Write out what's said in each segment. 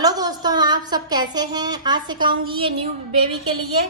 Hello दोस्तों, आप सब कैसे हैं। आज सिखाऊंगी ये न्यू बेबी के लिए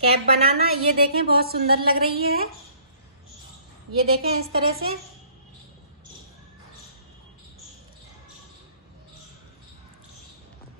कैप बनाना। ये देखें, बहुत सुंदर लग रही है। ये देखें इस तरह से।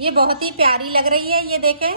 ये बहुत ही प्यारी लग रही है। ये देखें,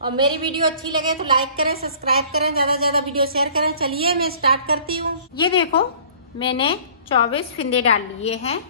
और मेरी वीडियो अच्छी लगे तो लाइक करें, सब्सक्राइब करें, ज्यादा से ज्यादा वीडियो शेयर करें। चलिए मैं स्टार्ट करती हूँ। ये देखो, मैंने 24 फिंदे डाल लिए हैं।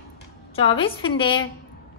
24 फिंदे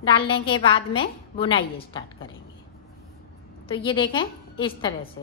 डालने के बाद में बुनाई स्टार्ट करेंगे। तो ये देखें इस तरह से।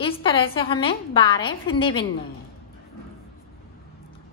इस तरह से हमें 12 फिंदे बिनने हैं,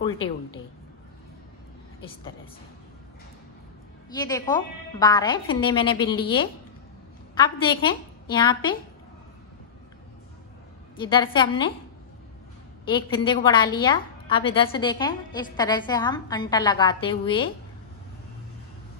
उल्टे उल्टे इस तरह से। ये देखो 12 फिंदे मैंने बिन लिए। अब देखें यहाँ पे इधर से हमने एक फिंदे को बढ़ा लिया। अब इधर से देखें, इस तरह से हम अंटा लगाते हुए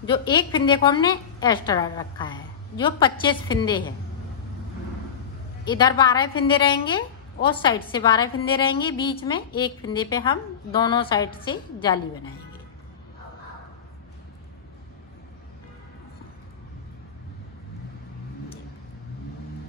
जो एक फिंदे को हमने एक्स्ट्रा रखा है, जो 25 फिंदे हैं। इधर 12 फिंदे रहेंगे और साइड से 12 फिंदे रहेंगे। बीच में एक फिंदे पे हम दोनों साइड से जाली बनाएंगे।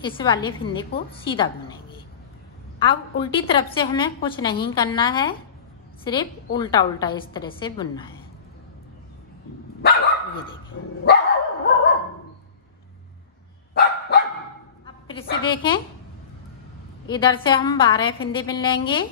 इस वाले फिंदे को सीधा बुनेंगे। अब उल्टी तरफ से हमें कुछ नहीं करना है, सिर्फ उल्टा उल्टा इस तरह से बुनना है। ये देखिए। अब फिर से देखें, इधर से हम 12 फिंदे बिन लेंगे।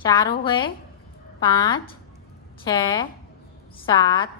4 हो गए, 5, 6, 7,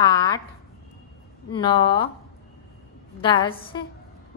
8, 9, 10,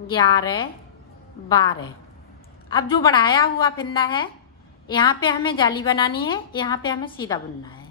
11, 12। अब जो बढ़ाया हुआ फिंदा है, यहाँ पे हमें जाली बनानी है, यहाँ पे हमें सीधा बुनना है।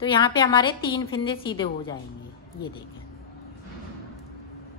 तो यहाँ पे हमारे 3 फिंदे सीधे हो जाएंगे। ये देखें,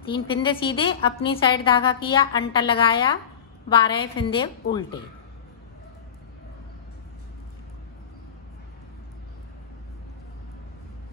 3 फिंदे सीधे। अपनी साइड धागा किया, अंटा लगाया, 12 फिंदे उल्टे।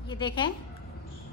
ये देखें,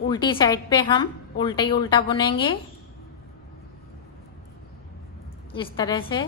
उल्टी साइड पे हम उल्टा ही उल्टा बुनेंगे इस तरह से।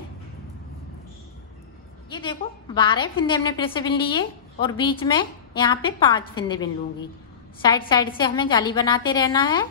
ये देखो 12 फिंदे हमने फिर से बिन लिए और बीच में यहाँ पे 5 फिंदे बिन लूंगी। साइड साइड से हमें जाली बनाते रहना है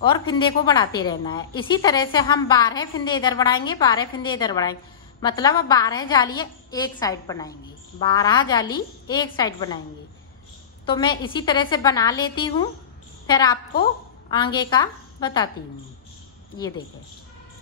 और फिंदे को बढ़ाते रहना है। इसी तरह से हम 12 फिंदे इधर बढ़ाएंगे, 12 फिंदे इधर बढ़ाएंगे। मतलब अब 12 जाली एक साइड बनाएंगे, 12 जाली एक साइड बनाएंगे। तो मैं इसी तरह से बना लेती हूँ, फिर आपको आगे का बताती हूँ। ये देखें,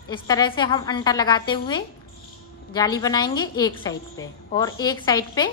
इस तरह से हम अंटा लगाते हुए जाली बनाएंगे एक साइड पे, और एक साइड पे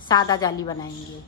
सादा जाली बनाएंगे। ये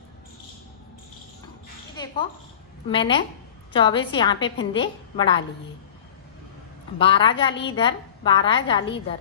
देखो, मैंने 24 यहाँ पे फिंदे बढ़ा लिए। 12 जाली इधर, 12 जाली इधर,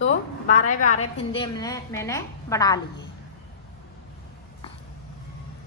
तो 12 फिंदे मैंने बढ़ा लिए।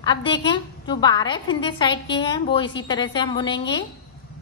अब देखें, जो 12 फिंदे साइड के हैं वो इसी तरह से हम बुनेंगे।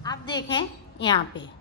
अब देखें, यहाँ पे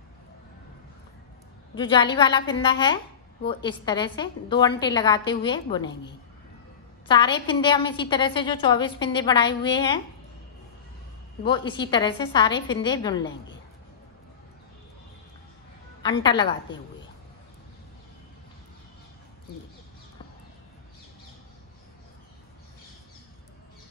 जो जाली वाला फिंदा है वो इस तरह से 2 अंटे लगाते हुए बुनेंगे। सारे फिंदे हम इसी तरह से, जो 24 फिंदे बढ़ाए हुए हैं वो इसी तरह से सारे फिंदे बुन लेंगे अंटा लगाते हुए।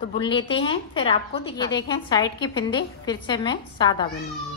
तो बुन लेते हैं, फिर आपको ये देखें, साइड के फिंदे फिर से मैं सादा बुनूंगी।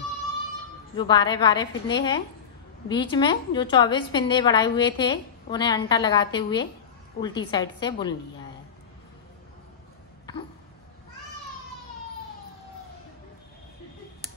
जो 12 फिंदे हैं, बीच में जो 24 फिंदे बढ़ाए हुए थे उन्हें अंटा लगाते हुए उल्टी साइड से बुन लिया है।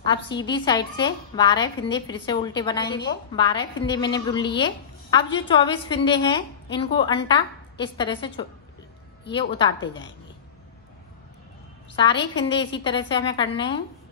अब सीधी साइड से 12 फिंदे फिर से उल्टे बनाएंगे। 12 फिंदे मैंने बुन लिए। अब जो 24 फिंदे हैं इनको अंटा इस तरह से ये उतारते जाएंगे। सारे फिंदे इसी तरह से हमें करने हैं।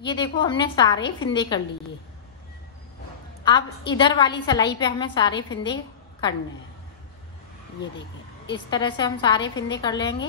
ये देखो, हमने सारे फिंदे कर लिए। अब इधर वाली सिलाई पे हमें सारे फिंदे करने हैं। ये देखिए, इस तरह से हम सारे फिंदे कर लेंगे।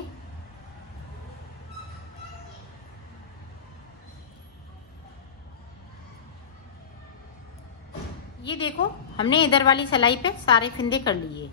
ये देखो, हमने इधर वाली सिलाई पे सारे फिंदे कर लिए।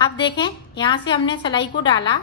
अब देखें, यहाँ से हमने सिलाई को डाला।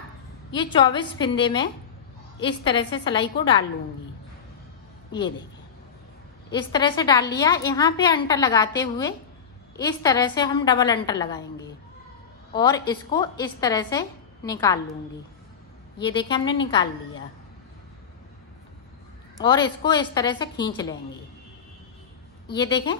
ये 24 फिंदे में इस तरह से सिलाई को डाल लूंगी। ये देखिए, इस तरह से डाल लिया। यहाँ पे अंटा लगाते हुए इस तरह से हम डबल अंटर लगाएंगे और इसको इस तरह से निकाल लूँगी। ये देखें हमने निकाल लिया और इसको इस तरह से खींच लेंगे। ये देखें,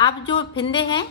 अब जो फिंदे हैं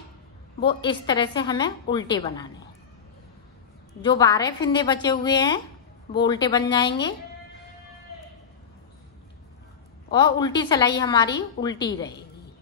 वो इस तरह से हमें उल्टे बनाने हैं। जो 12 फिंदे बचे हुए हैं वो उल्टे बन जाएंगे और उल्टी सिलाई हमारी उल्टी रहेगी।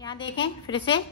यहाँ देखें, फिर से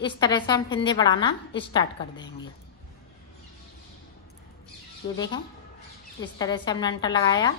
इस तरह से हम फिंदे बढ़ाना स्टार्ट कर देंगे। ये देखें, इस तरह से हमने अंटर लगाया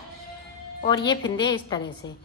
और ये फिंदे इस तरह से।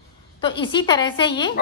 तो इसी तरह से ये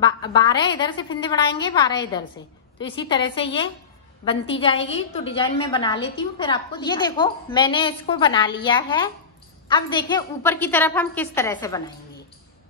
12 इधर से फिंदे बढ़ाएंगे, 12 इधर से, तो इसी तरह से ये बनती जाएगी। तो डिजाइन में बना लेती हूँ, फिर आपको ये देखो मैंने इसको बना लिया है। अब देखें ऊपर की तरफ हम किस तरह से बनाएंगे।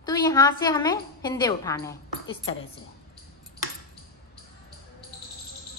तो यहाँ से हमें फिंदे उठाने हैं इस तरह से।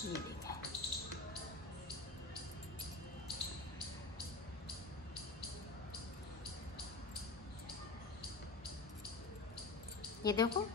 ये देखें, ये देखो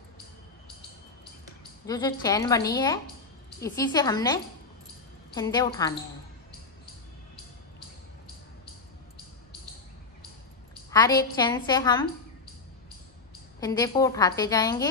जो चैन बनी है इसी से हमने फिंदे उठाने हैं। हर एक चैन से हम फिंदे को उठाते जाएंगे।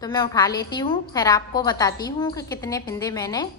तो मैं उठा लेती हूँ, फिर आपको बताती हूँ कि कितने फिंदे मैंने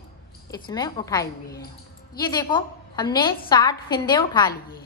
इसमें उठाए हुए हैं। ये देखो हमने 60 फिंदे उठा लिए हैं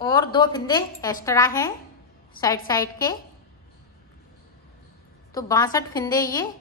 और 2 फिंदे एक्स्ट्रा हैं साइड साइड के, तो 62 फिंदे ये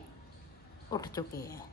उठ चुके हैं।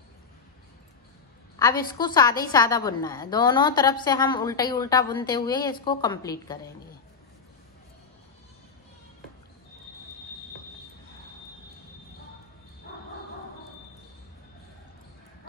अब इसको सादा ही सादा बुनना है, दोनों तरफ से हम उल्टा ही उल्टा बुनते हुए इसको कंप्लीट करेंगे।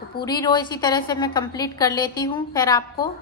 तो पूरी रो इसी तरह से मैं कंप्लीट कर लेती हूँ, फिर आपको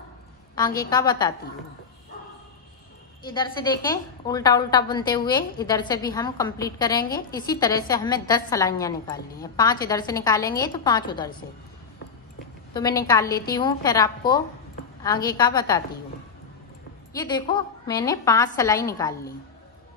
आगे का बताती हूँ। इधर से देखें उल्टा उल्टा बुनते हुए इधर से भी हम कंप्लीट करेंगे। इसी तरह से हमें 10 सिलाइयाँ निकालनी है। 5 इधर से निकालेंगे तो 5 उधर से। तो मैं निकाल लेती हूँ, फिर आपको आगे का बताती हूँ। ये देखो मैंने 5 सिलाई निकाल ली,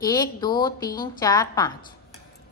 1 2 3 4 5।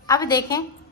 अब देखें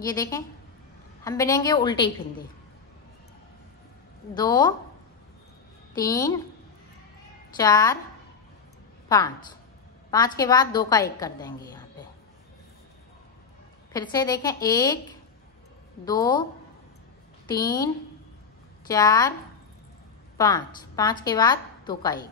ये देखें हम बुनेंगे उल्टे ही फिंदे, 2 3 4 5। 5 के बाद 2 का 1 कर देंगे यहाँ पे। फिर से देखें 1 2 3 4 5। 5 के बाद 2 का 1,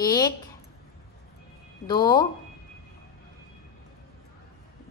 1 2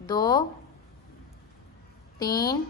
2 3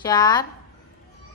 4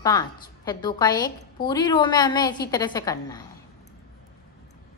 5, फिर 2 का 1। पूरी रो में हमें इसी तरह से करना है,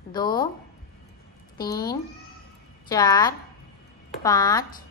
2 3 4 5।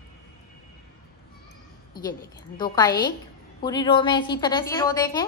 ये देखें 2 का 1 पूरी रो में इसी तरह से। रो देखें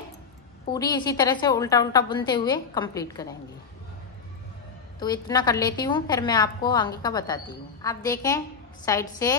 पूरी इसी तरह से उल्टा उल्टा बुनते हुए कंप्लीट करेंगे। तो इतना कर लेती हूँ, फिर मैं आपको आगे का बताती हूँ। अब देखें साइड से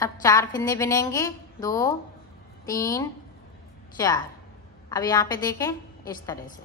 अब 4 फिंदे बुनेंगे, 2 3 4। अब यहाँ पे देखें इस तरह से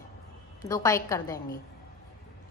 2 का 1 कर देंगे।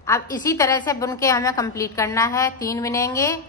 अब इसी तरह से बुन के हमें कंप्लीट करना है। 3 बुनेंगे,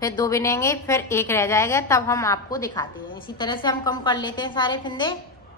फिर 2 बुनेंगे, फिर 1 रह जाएगा, तब हम आपको दिखाते हैं। इसी तरह से हम कम कर लेते हैं सारे फिंदे,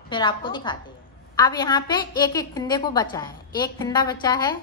फिर आपको दिखाते हैं। अब यहाँ पे एक एक फिंदे को बचा है, 1 फिंदा बचा है,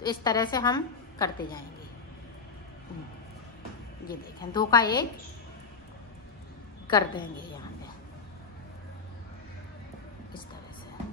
तो इस तरह से हम करते जाएंगे। ये देखें 2 का 1 कर देंगे यहाँ पे इस तरह से।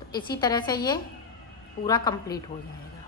तो इसी तरह से ये पूरा कंप्लीट हो जाएगा।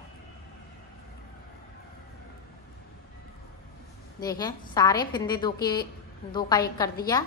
देखें सारे फिंदे 2 का 1 कर दिया।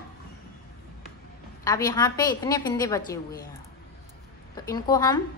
अब यहाँ पे इतने फिंदे बचे हुए हैं, तो इनको हम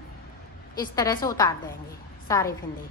इस तरह से उतार देंगे सारे फिंदे। ये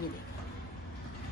देखें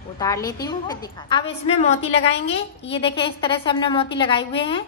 उतार लेती हूँ, फिर दिखा। अब इसमें मोती लगाएंगे। ये देखें इस तरह से हमने मोती लगाए हुए हैं।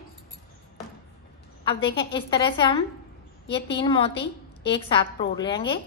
अब देखें इस तरह से हम ये 3 मोती एक साथ तोड़ लेंगे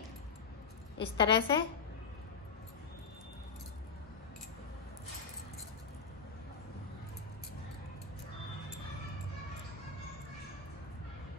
इस तरह से।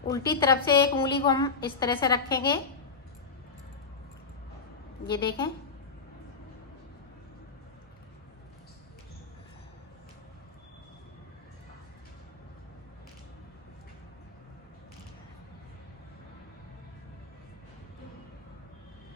उल्टी तरफ से एक उंगली को हम इस तरह से रखेंगे, ये देखें।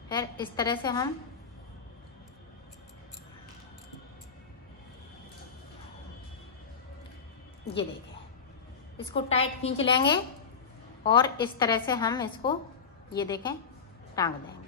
फिर इस तरह से हम ये देखें, इसको टाइट खींच लेंगे और इस तरह से हम इसको ये देखें टांग देंगे।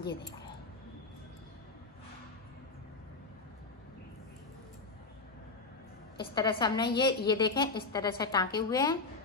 ये देखें, इस तरह से हमने ये देखें इस तरह से टाँके हुए हैं।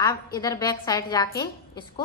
अब इधर बैक साइड जाके इसको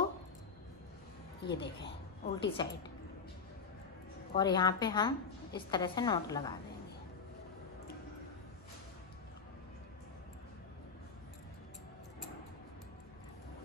ये देखें उल्टी साइड, और यहाँ पे हम इस तरह से नॉट लगा देंगे।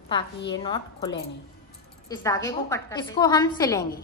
ताकि ये नॉट खुले नहीं। इस धागे को कट कर इसको हम सिलेंगे,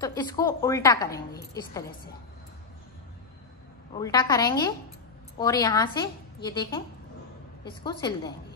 तो इसको उल्टा करेंगे, इस तरह से उल्टा करेंगे और यहाँ से ये देखें इसको सिल देंगे।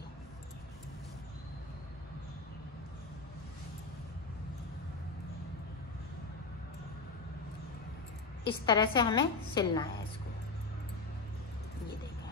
इस तरह से हमें सिलना है इसको। ये देखें,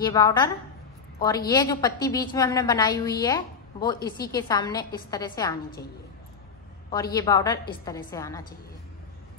ये बॉर्डर और ये जो पत्ती बीच में हमने बनाई हुई है वो इसी के सामने इस तरह से आनी चाहिए, और ये बॉर्डर इस तरह से आना चाहिए।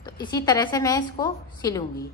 तो इसी तरह से मैं इसको सिलूंगी।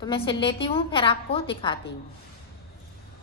तो मैं सिल लेती हूँ, फिर आपको दिखाती हूँ।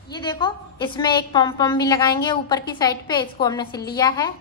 ये देखो, इसमें एक पम पम भी लगाएंगे ऊपर की साइड पे, इसको हमने सिल लिया है।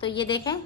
तो ये देखें,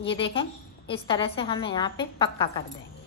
ये देखें इस तरह से हम यहाँ पे पक्का कर देंगे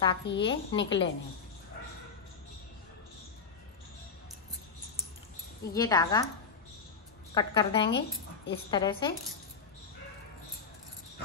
ताकि ये निकले नहीं। ये धागा कट कर देंगे इस तरह से।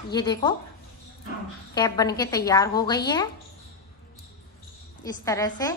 ये देखो कैप बनके तैयार हो गई है। इस तरह से